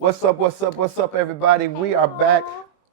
What's up, what's up, what's up, everybody? We are back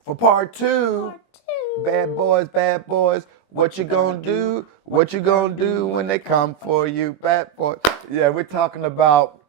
for part two. Part two. Bad boys. What you gonna do? What you gonna do when they come for you? Bad boys. Yeah, we're talking about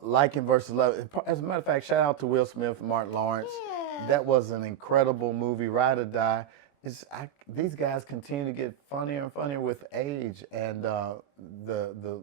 liking versus love. As a matter of fact, shout out to Will Smith and Martin Lawrence. Yeah. That was an incredible movie, Ride or Die. These guys continue to get funnier and funnier with age, and the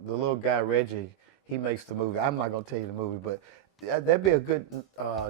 little guy Reggie, he makes the movie. I'm not gonna tell you the movie, but that'd be a good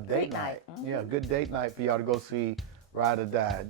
date night. Mm-hmm. Yeah, a good date night for y'all to go see Ride or Die.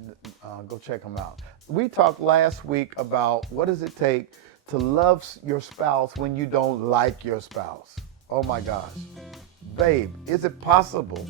Go check them out. We talked last week about what does it take to love your spouse when you don't like your spouse. Oh my gosh, babe, is it possible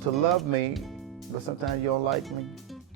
to love me, but sometimes you don't like me?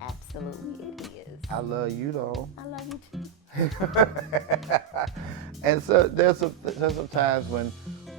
Absolutely, it is. I love you though. I love you too. And so there's some times when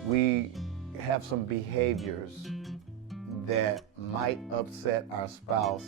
we have some behaviors that might upset our spouse,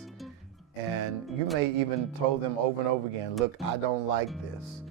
and you may even told them over and over again, look, I don't like this,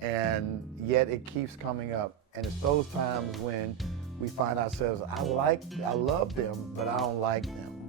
and yet it keeps coming up. And it's those times when we find ourselves, I love them, but I don't like them.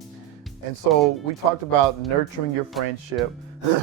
And so we talked about nurturing your friendship.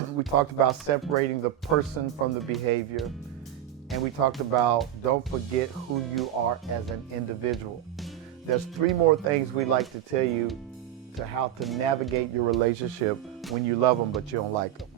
We talked about separating the person from the behavior. And we talked about don't forget who you are as an individual. There's 3 more things we'd like to tell you to how to navigate your relationship when you love them but you don't like them.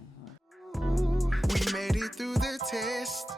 We made it through the test.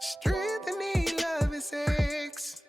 Strength and need, love and sex.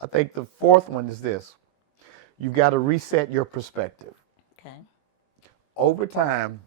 I think the 4th one is this. You've got to reset your perspective. Okay. Over time,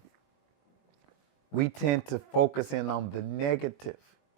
we tend to focus in on the negative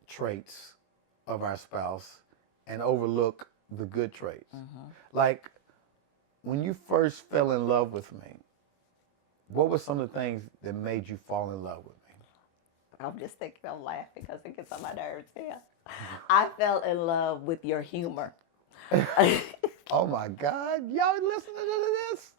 traits of our spouse and overlook the good traits. Like when you first fell in love with me, what were some of the things that made you fall in love with me? I'm just thinking, I'm laughing because it gets on my nerves. Yeah. I fell in love with your humor. Oh my God, y'all listening to this?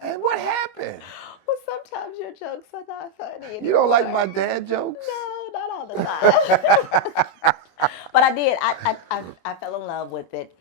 And what happened? Well, sometimes your jokes are not funny anymore. You don't like my dad jokes? No, not all the time. But I did. I fell in love with it.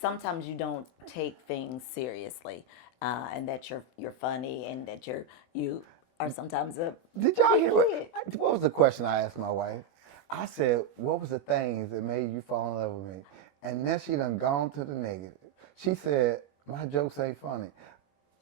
Sometimes you don't take things seriously, and that you're funny, and that you are sometimes a. Did y'all hear what? kid. What was the question I asked my wife? I said, what was the things that made you fall in love with me? And then she done gone to the negative. She said, my jokes ain't funny.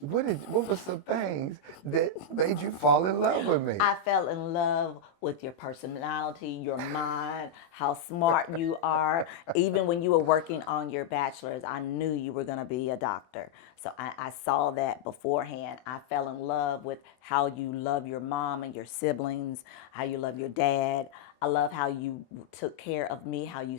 What were some things that made you fall in love with me? I fell in love with your personality, your mind, how smart you are. Even when you were working on your bachelor's, I knew you were going to be a doctor. So I saw that beforehand. I fell in love with how you love your mom and your siblings, how you love your dad. I love how you took care of me, how you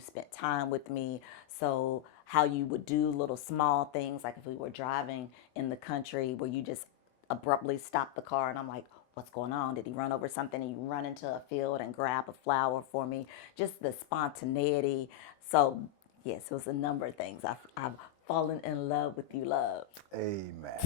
spent time with me. So how you would do little small things, like if we were driving in the country where you just abruptly stop the car and I'm like, what's going on? Did he run over something? And you run into a field and grab a flower for me. Just the spontaneity. So yes, it was a number of things. I've fallen in love with you, love. Amen.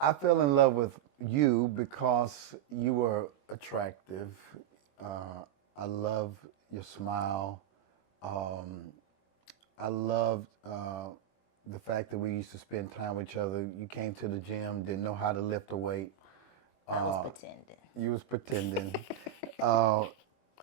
I fell in love with you because you were attractive. I love your smile. I loved the fact that we used to spend time with each other. You came to the gym, didn't know how to lift a weight. I was pretending. You was pretending.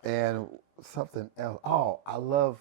And something else. Oh, I loved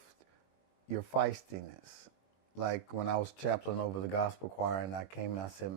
your feistiness. Like when I was chaplain over the gospel choir and I came and I said,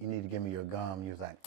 you need to give me your gum. You was like,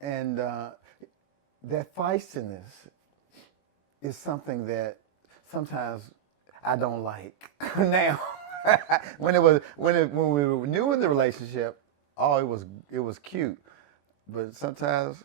and that feistiness is something that sometimes I don't like now. when we were new in the relationship, oh, it was cute, but sometimes.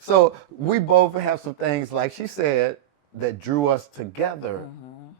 So we both have some things, like she said, that drew us together.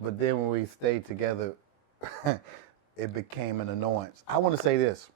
But then when we stayed together, it became an annoyance. I want to say this,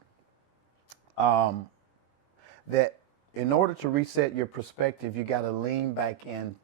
that in order to reset your perspective, you got to lean back in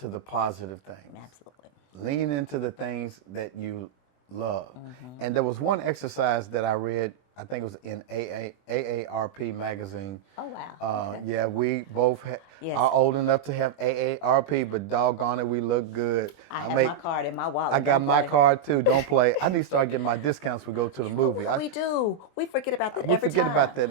to the positive things. Absolutely. Lean into the things that you love. And there was one exercise that I read I think it was in AARP magazine. Oh, wow. Okay. Yeah, we both Yes. are old enough to have AARP, but doggone it, we look good. I have my card in my wallet. I got Don't my play. card too. Don't play. I need to start getting my discounts. We go to the movie. We do. We forget about that We every forget time. about that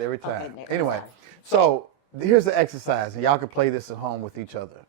every time. Okay, Nick, I'm Anyway, sorry. so here's the exercise, and y'all can play this at home with each other.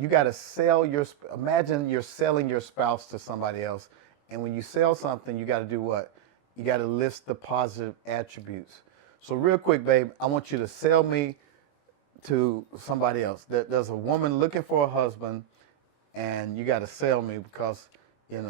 You got to imagine you're selling your spouse to somebody else. And when you sell something, you got to do what? You got to list the positive attributes. So real quick, babe, I want you to sell me to somebody else. There's a woman looking for a husband, and you got to sell me because, you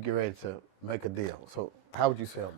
get ready to make a deal. So how would you sell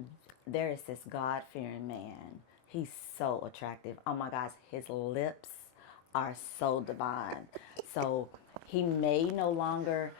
me? There is this God-fearing man. He's so attractive. Oh my gosh, his lips are so divine. So he may no longer,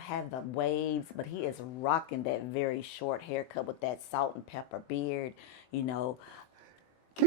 have the waves, but he is rocking that very short haircut with that salt and pepper beard, Keep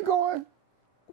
going.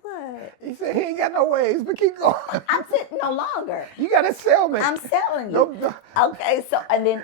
What? He said he ain't got no ways, but keep going. I'm sitting no longer. You got to sell me. I'm selling you. No. Okay, so and then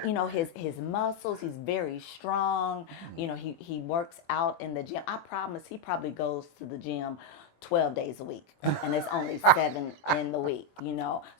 his muscles, he's very strong. He works out in the gym. I promise he probably goes to the gym 12 days a week, and it's only 7 in the week.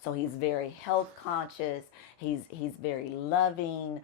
So he's very health conscious. He's very loving.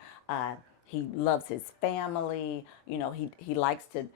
He loves his family. He likes to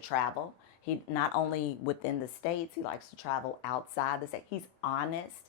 travel. He not only within the States, he likes to travel outside the state. He's honest.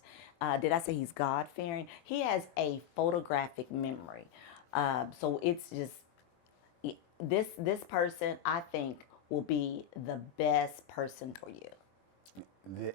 Did I say he's God-fearing? He has a photographic memory. So it's just, this person, I think, will be the best person for you.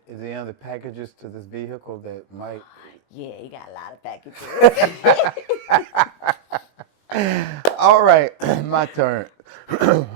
Is there any other packages to this vehicle that might? Yeah, he got a lot of packages. All right, my turn.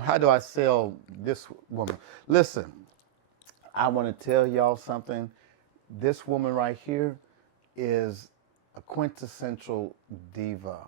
How do I sell this woman? Listen, I want to tell y'all something. This woman right here is a quintessential diva.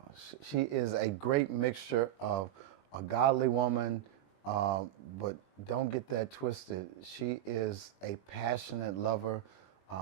She is a great mixture of a godly woman, but don't get that twisted. She is a passionate lover.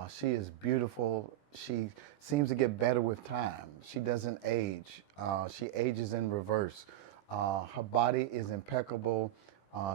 She is beautiful. She seems to get better with time. She doesn't age. She ages in reverse. Her body is impeccable.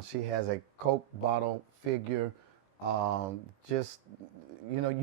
She has a Coke bottle figure. You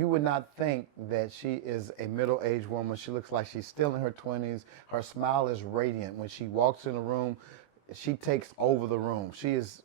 would not think that she is a middle-aged woman. She looks like she's still in her 20s. Her smile is radiant. When she walks in a room, she takes over the room. She is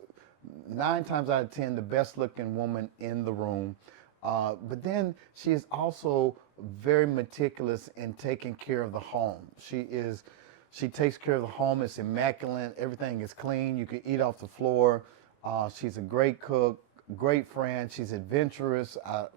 9 times out of 10 the best-looking woman in the room. But then she is also very meticulous in taking care of the home. She takes care of the home. It's immaculate. Everything is clean. You can eat off the floor. She's a great cook, great friend. She's adventurous. I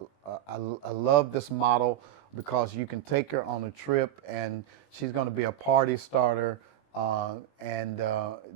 love this model because you can take her on a trip and she's going to be a party starter. And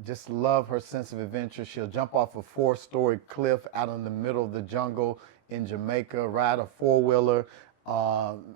just love her sense of adventure. She'll jump off a 4-story cliff out in the middle of the jungle in Jamaica, ride a 4-wheeler,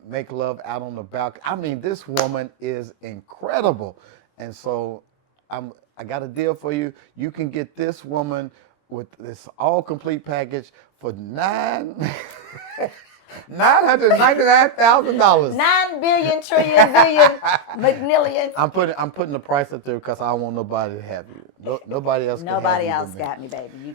make love out on the balcony. I mean, this woman is incredible. And so I got a deal for you. You can get this woman with this all complete package for $999,000. 9 billion, trillion, zillion, McNillion. I'm putting the price up there because I don't want nobody to have you. Nobody else. Nobody can have else you but me. got me, baby. You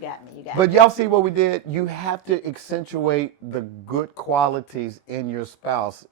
got me. You got But me. y'all see what we did? You have to accentuate the good qualities in your spouse.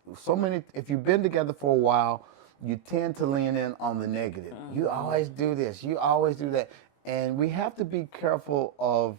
If you've been together for a while, you tend to lean in on the negative. Mm-hmm. You always do this. You always do that. And we have to be careful of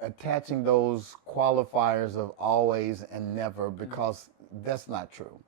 attaching those qualifiers of always and never because that's not true.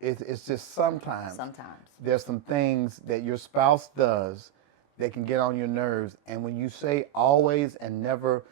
It's just sometimes there's some things that your spouse does that can get on your nerves. And when you say always and never,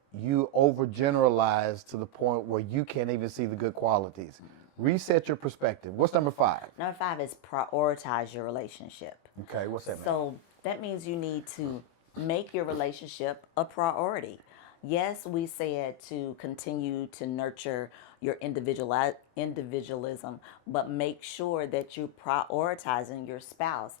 you overgeneralize to the point where you can't even see the good qualities. Reset your perspective. What's number 5? Number 5 is prioritize your relationship. Okay, what's that mean? So that means you need to make your relationship a priority. Yes, we said to continue to nurture your individualism, but make sure that you're prioritizing your spouse.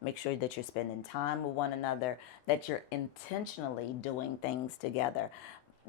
Make sure that you're spending time with one another, that you're intentionally doing things together.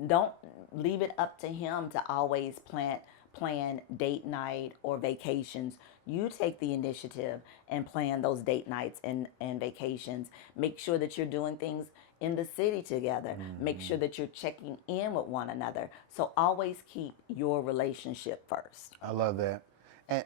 Don't leave it up to him to always plant plan date night or vacations, you take the initiative and plan those date nights and vacations. Make sure that you're doing things in the city together. Make sure that you're checking in with one another. So always keep your relationship first. I love that.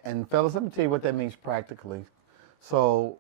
And fellas, let me tell you what that means practically. So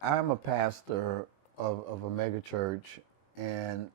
I'm a pastor of a mega church, and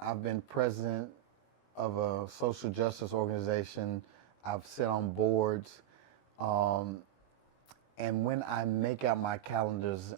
I've been president of a social justice organization. I've sit on boards. And when I make out my calendars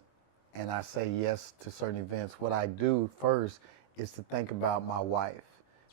and I say yes to certain events, what I do first is to think about my wife.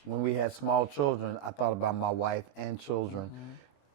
When we had small children, I thought about my wife and children.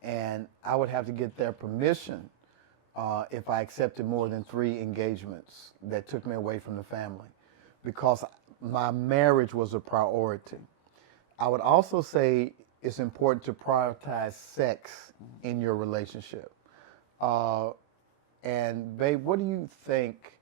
And I would have to get their permission if I accepted more than 3 engagements that took me away from the family, because my marriage was a priority. I would also say it's important to prioritize sex in your relationship. And babe, what do you think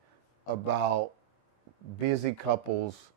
about busy couples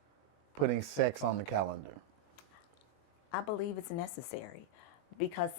putting sex on the calendar? I believe it's necessary because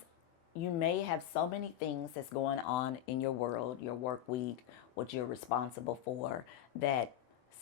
you may have so many things that's going on in your world, your work week, what you're responsible for, that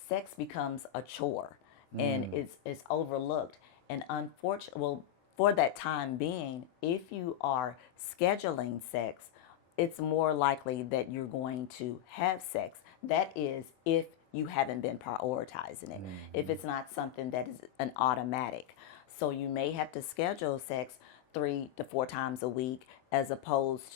sex becomes a chore and it's overlooked. And unfortunately, well, for that time being, if you are scheduling sex, it's more likely that you're going to have sex. That is, if you haven't been prioritizing it, if it's not something that is an automatic. So you may have to schedule sex 3 to 4 times a week as opposed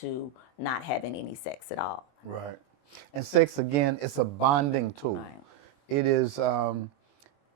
to not having any sex at all. Right. And sex, again, it's a bonding tool. Right. It is,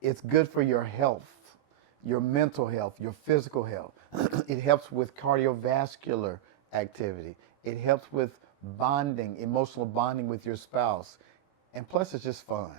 it's good for your health, your mental health, your physical health. It helps with cardiovascular activity. It helps with bonding, emotional bonding with your spouse. And plus, it's just fun.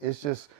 It's just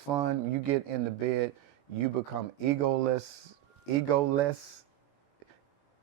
fun. You get in the bed, you become egoless.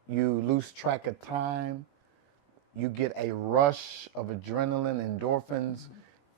You lose track of time. You get a rush of adrenaline, endorphins.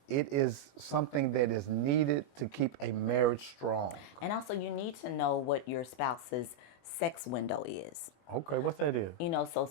It is something that is needed to keep a marriage strong. And also, you need to know what your spouse's sex window is. Okay, what that is? You know, so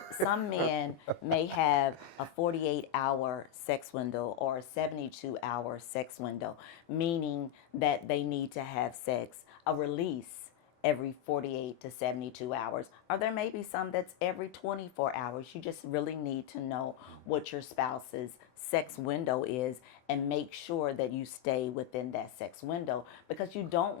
some men may have a 48-hour sex window or a 72-hour sex window, meaning that they need to have sex, a release every 48 to 72 hours. Or there may be some that's every 24 hours. You just really need to know what your spouse's sex window is and make sure that you stay within that sex window, because you don't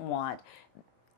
want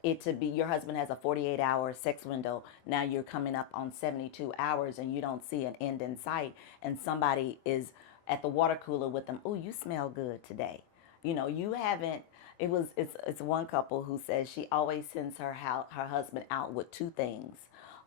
it to be your husband has a 48-hour sex window. Now you're coming up on 72 hours and you don't see an end in sight, and somebody is at the water cooler with them. Oh, you smell good today. You know, you haven't. It's one couple who says she always sends her husband out with 2 things: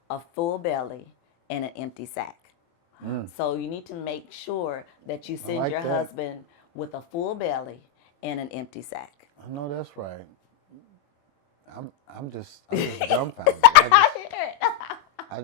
a full belly and an empty sack. So you need to make sure that you send like your that. husband with a full belly and an empty sack. I know that's right. I'm just dumbfounded. I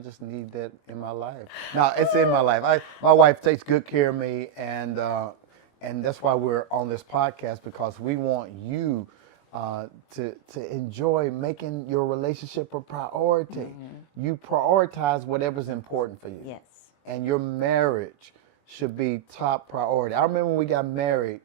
just need that in my life. Now it's in my life. My wife takes good care of me, and that's why we're on this podcast, because we want you to enjoy making your relationship a priority. You prioritize whatever's important for you. Yes. And your marriage should be top priority. I remember when we got married,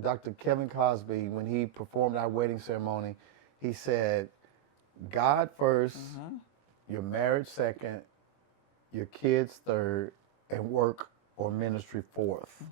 Dr. Kevin Cosby, when he performed our wedding ceremony, he said, God first, your marriage second, your kids third, and work or ministry fourth.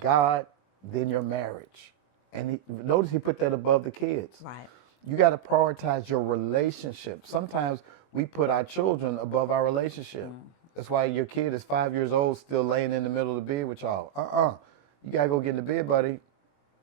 God, then your marriage. And notice he put that above the kids. Right. You got to prioritize your relationship. Sometimes we put our children above our relationship. That's why your kid is 5 years old, still laying in the middle of the bed with y'all. You got to go get in the bed, buddy.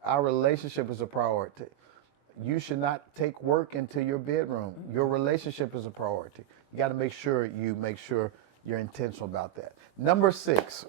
Our relationship is a priority. You should not take work into your bedroom. Your relationship is a priority. You got to make sure you're intentional about that. Number 6,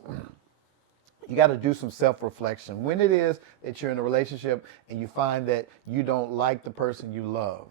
you got to do some self-reflection. When it is that you're in a relationship and you find that you don't like the person you love,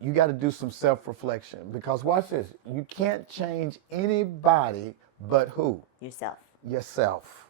you got to do some self-reflection, because watch this. You can't change anybody but who? Yourself. Yourself.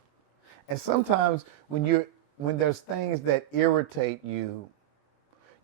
And sometimes when there's things that irritate you,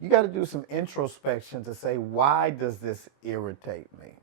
you got to do some introspection to say, why does this irritate me?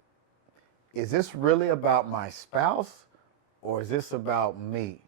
Is this really about my spouse or is this about me?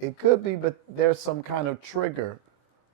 It could be, but there's some kind of trigger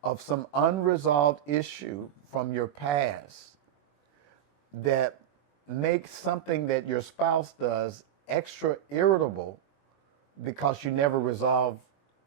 of some unresolved issue from your past that makes something that your spouse does extra irritable because you never resolved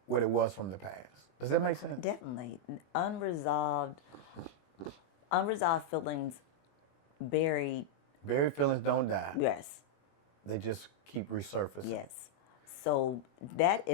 what it was from the past. Does that make sense? Definitely. Unresolved feelings buried. Buried feelings don't die. Yes. They just keep resurfacing. Yes. So that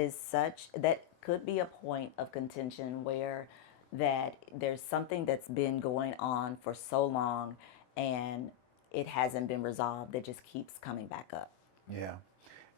could be a point of contention where that there's something that's been going on for so long and it hasn't been resolved, that just keeps coming back up. Yeah.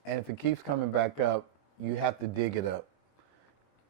And if it keeps coming back up, you have to dig it up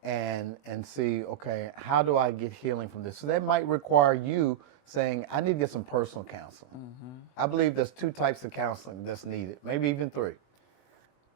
and see, okay, how do I get healing from this? So that might require you saying, I need to get some personal counseling. I believe there's 2 types of counseling that's needed, maybe even 3.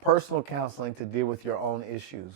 Personal counseling to deal with your own issues.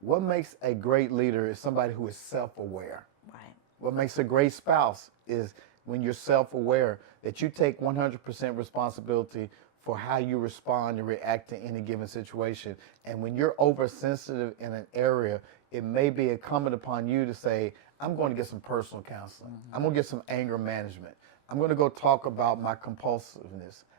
What makes a great leader is somebody who is self-aware. Right. What makes a great spouse is when you're self-aware, that you take 100% responsibility for how you respond and react to any given situation. And when you're oversensitive in an area, it may be incumbent upon you to say, I'm going to get some personal counseling. I'm going to get some anger management. I'm going to go talk about my compulsiveness.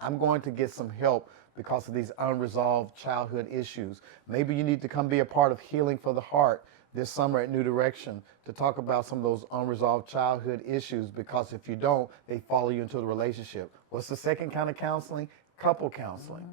I'm going to get some help because of these unresolved childhood issues. Maybe you need to come be a part of Healing for the Heart this summer at New Direction to talk about some of those unresolved childhood issues, because if you don't, they follow you into the relationship. What's the second kind of counseling? Couple counseling.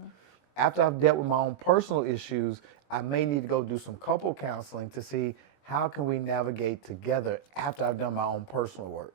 After I've dealt with my own personal issues, I may need to go do some couple counseling to see how can we navigate together after I've done my own personal work.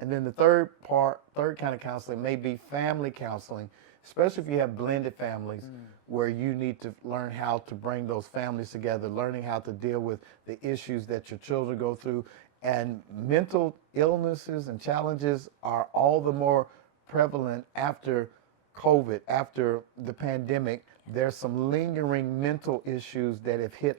And then the third kind of counseling may be family counseling, especially if you have blended families where you need to learn how to bring those families together, learning how to deal with the issues that your children go through. And mental illnesses and challenges are all the more prevalent after COVID, after the pandemic. There's some lingering mental issues that have hit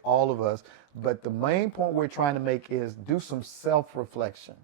all of us. But the main point we're trying to make is do some self-reflection.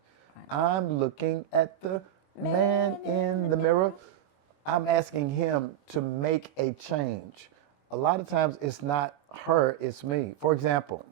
I'm looking at the man in the mirror. I'm asking him to make a change. A lot of times it's not her, it's me. For example,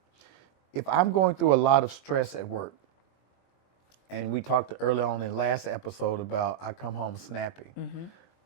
if I'm going through a lot of stress at work, and we talked early on in the last episode about I come home snappy.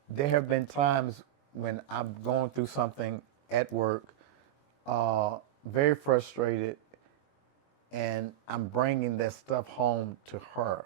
There have been times when I'm going through something at work, very frustrated, and I'm bringing that stuff home to her.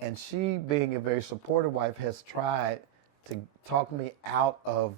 And she, being a very supportive wife, has tried to talk me out of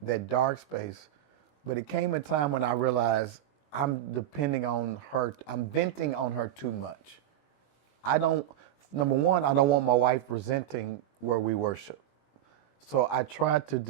that dark space. But it came a time when I realized I'm depending on her, I'm venting on her too much. Number one, I don't want my wife resenting where we worship. So I try to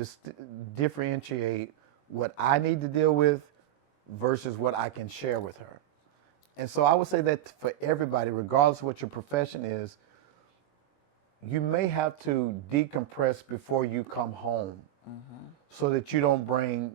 differentiate what I need to deal with versus what I can share with her. And so I would say that for everybody, regardless of what your profession is, you may have to decompress before you come home so that you don't bring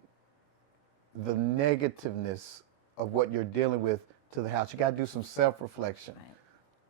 the negativeness of what you're dealing with to the house. You got to do some self-reflection.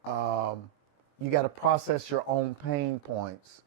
You got to process your own pain points,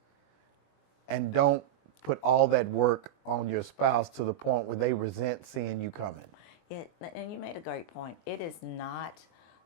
and don't put all that work on your spouse to the point where they resent seeing you coming. Yeah, and you made a great point. It is not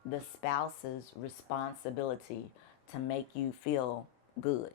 the spouse's responsibility to make you feel good.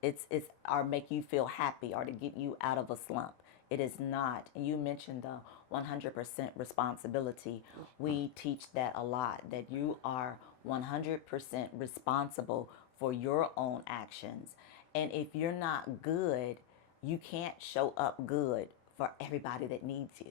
It's or make you feel happy or to get you out of a slump. It is not. And you mentioned the 100% responsibility. We teach that a lot, that you are 100% responsible for your own actions. And if you're not good, you can't show up good for everybody that needs you.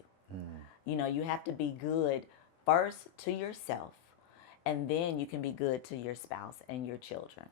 You know, you have to be good first to yourself, and then you can be good to your spouse and your children.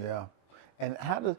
Yeah. And how do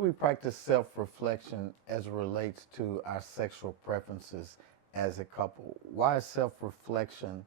we practice self-reflection as it relates to our sexual preferences as a couple? Why is self-reflection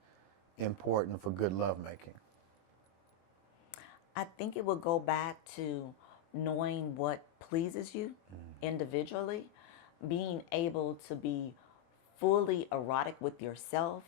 important for good lovemaking? I think it will go back to knowing what pleases you individually, being able to be fully erotic with yourself,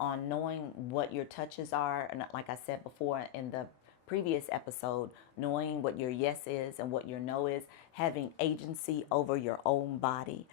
on knowing what your touches are, and like I said before in the previous episode, knowing what your yes is and what your no is, having agency over your own body,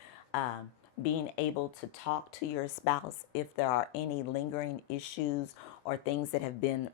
being able to talk to your spouse if there are any lingering issues or things that have been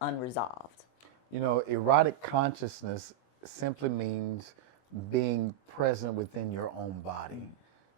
unresolved. You know, erotic consciousness simply means being present within your own body,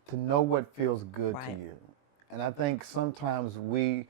to know what feels good Right. to you. And I think sometimes we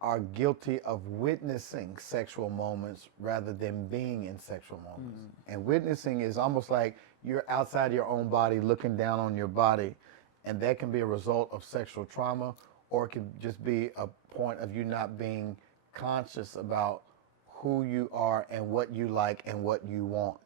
are guilty of witnessing sexual moments rather than being in sexual moments. And witnessing is almost like you're outside your own body looking down on your body, and that can be a result of sexual trauma, or it can just be a point of you not being conscious about who you are and what you like and what you want.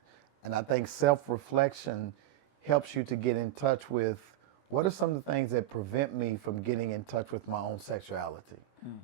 And I think self-reflection helps you to get in touch with what are some of the things that prevent me from getting in touch with my own sexuality?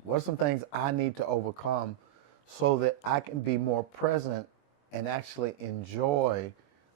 What are some things I need to overcome so that I can be more present and actually enjoy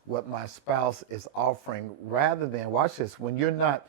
what my spouse is offering, rather than, watch this, when you're not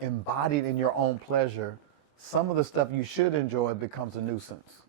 embodied in your own pleasure, some of the stuff you should enjoy becomes a nuisance.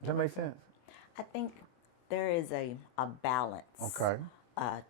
Does that make sense? I think there is a balance Okay.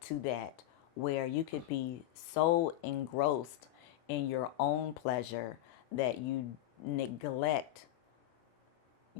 to that, where you could be so engrossed in your own pleasure that you neglect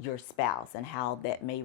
your spouse and how that may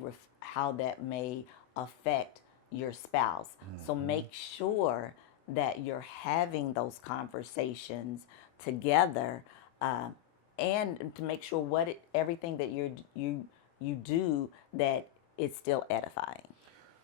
affect your spouse. So make sure that you're having those conversations together, and to make sure everything that you do, that it's still edifying.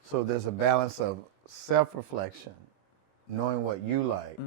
So there's a balance of self-reflection, knowing what you like,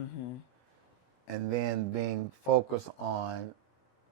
and then being focused on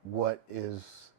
what is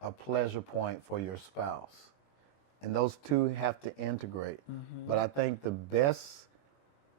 a pleasure point for your spouse. And those two have to integrate. But I think the best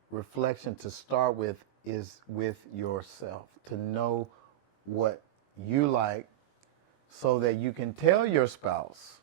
reflection to start with is with yourself, to know what you like so that you can tell your spouse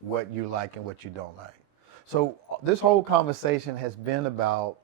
what you like and what you don't like. So this whole conversation has been about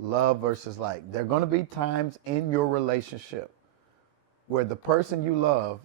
love versus like. There are going to be times in your relationship where the person you love,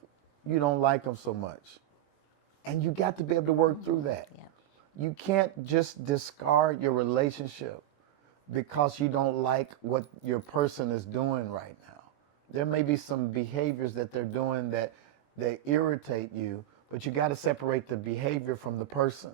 you don't like them so much. And you got to be able to work through that. Yeah. You can't just discard your relationship because you don't like what your person is doing right now. There may be some behaviors that they're doing that they irritate you, but you got to separate the behavior from the person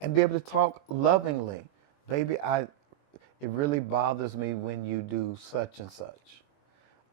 and be able to talk lovingly. Baby, it really bothers me when you do such and such.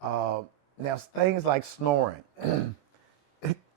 Now, things like snoring,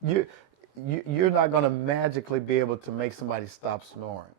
you're not going to magically be able to make somebody stop snoring.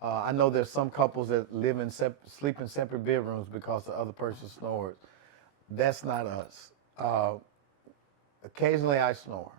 I know there's some couples that sleep in separate bedrooms because the other person snores. That's not us. Occasionally I snore.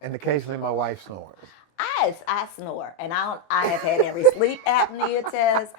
And occasionally my wife snores. I snore, and I have had every sleep apnea test.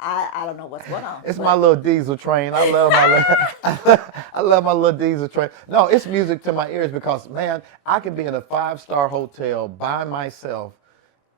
I don't know what's going on. It's my little diesel train. I love I love my little diesel train. No, it's music to my ears because, man, I could be in a 5-star hotel by myself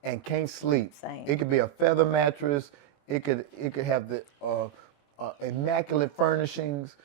and can't sleep. Same. It could be a feather mattress. It could have the immaculate furnishings,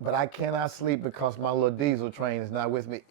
but I cannot sleep because my little diesel train is not with me.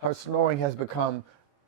Her snoring has become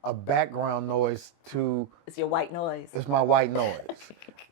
a background noise to. It's your white noise. It's my white noise.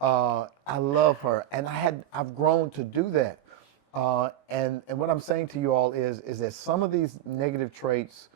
I love her, and I've grown to do that. And what I'm saying to you all is that some of these negative traits,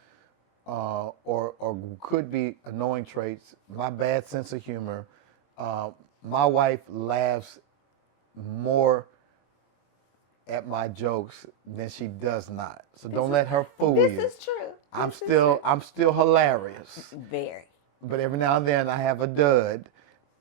or could be annoying traits, my bad sense of humor. My wife laughs more at my jokes than she does not. So don't let her fool you. This is true. I'm still hilarious. Very. But every now and then I have a dud,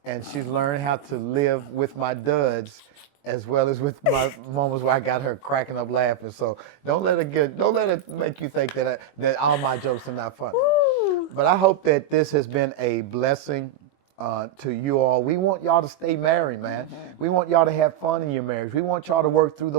and she's learned how to live with my duds as well as with my moments where I got her cracking up laughing. So don't let it make you think that all my jokes are not funny. Woo. But I hope that this has been a blessing to you all. We want y'all to stay married, man. We want y'all to have fun in your marriage. We want y'all to work through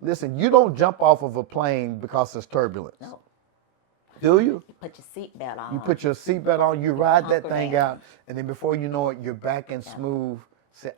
listen, you don't jump off of a plane because there's turbulence. No. Do you? Put your seatbelt on. You put your seatbelt on, you ride that Hunker thing down. out, and then before you know it, you're back in smooth,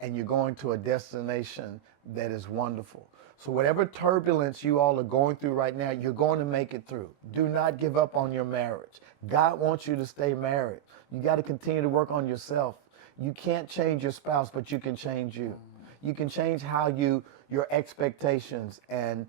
and you're going to a destination that is wonderful. So whatever turbulence you all are going through right now, you're going to make it through. Do not give up on your marriage. God wants you to stay married. You got to continue to work on yourself. You can't change your spouse, but you can change you. You can change how your expectations, and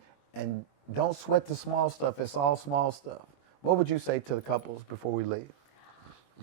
don't sweat the small stuff. It's all small stuff. What would you say to the couples before we leave?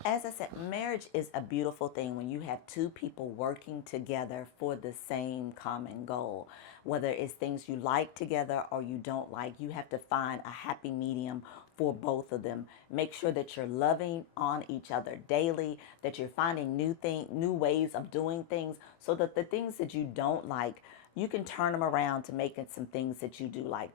As I said, marriage is a beautiful thing when you have two people working together for the same common goal. Whether it's things you like together or you don't like, you have to find a happy medium for both of them. Make sure that you're loving on each other daily, that you're finding new ways of doing things, so that the things that you don't like, you can turn them around to making some things that you do like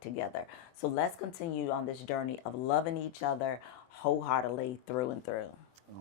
together. So let's continue on this journey of loving each other wholeheartedly through and through.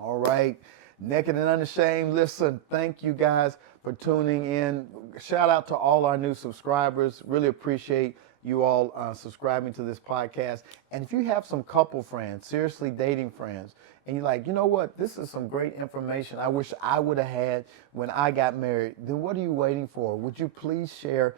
All right. Naked and Unashamed. Listen, thank you guys for tuning in. Shout out to all our new subscribers. Really appreciate you all subscribing to this podcast. And if you have some couple friends, seriously dating friends, and you're like, you know what, this is some great information I wish I would have had when I got married, then what are you waiting for? Would you please share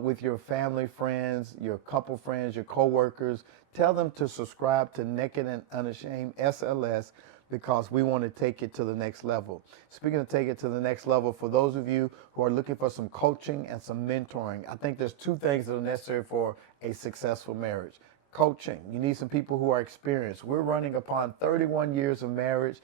with your family, friends, your couple friends, your coworkers? Tell them to subscribe to Naked and Unashamed SLS, because we want to take it to the next level. Speaking of take it to the next level, for those of you who are looking for some coaching and some mentoring, I think there's two things that are necessary for a successful marriage. Coaching. You need some people who are experienced. We're running upon 31 years of marriage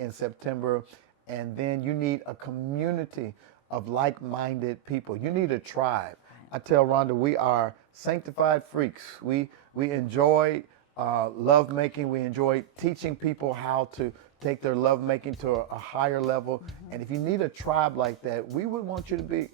in September, and then you need a community of like-minded people. You need a tribe. I tell Rhonda, we are sanctified freaks. We enjoy love making. We enjoy teaching people how to take their love making to a higher level. And if you need a tribe like that, we would want you to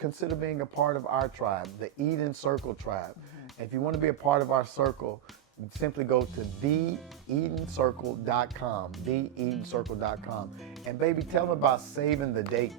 consider being a part of our tribe, the Eden Circle tribe. And if you want to be a part of our circle, simply go to theedencircle.com, theedencircle.com. And baby, tell them about saving the date.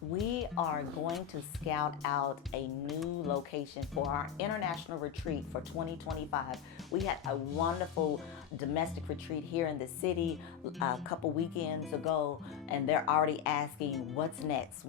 We are going to scout out a new location for our international retreat for 2025. We had a wonderful domestic retreat here in the city a couple weekends ago, and they're already asking what's next.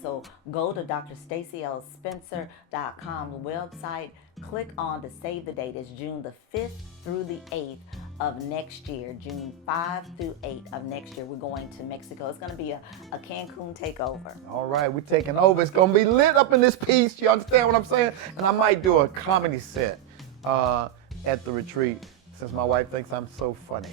So go to drstacyLspencer.com website, click on to save the date. It's June the 5th through the 8th of next year, June 5 through 8 of next year. We're going to Mexico. It's going to be a Cancun takeover. All right, we're taking over. It's going to be lit up in this piece. You understand what I'm saying? And I might do a comedy set at the retreat, since my wife thinks I'm so funny.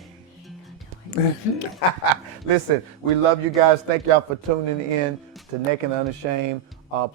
Listen, we love you guys. Thank y'all for tuning in to Naked and Unashamed.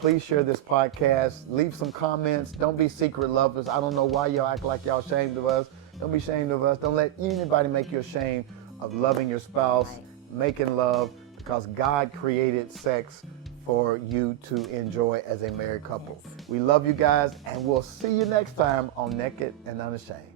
Please share this podcast. Leave some comments. Don't be secret lovers. I don't know why y'all act like y'all ashamed of us. Don't be ashamed of us. Don't let anybody make you ashamed of loving your spouse, making love, because God created sex for you to enjoy as a married couple. We love you guys, and we'll see you next time on Naked and Unashamed.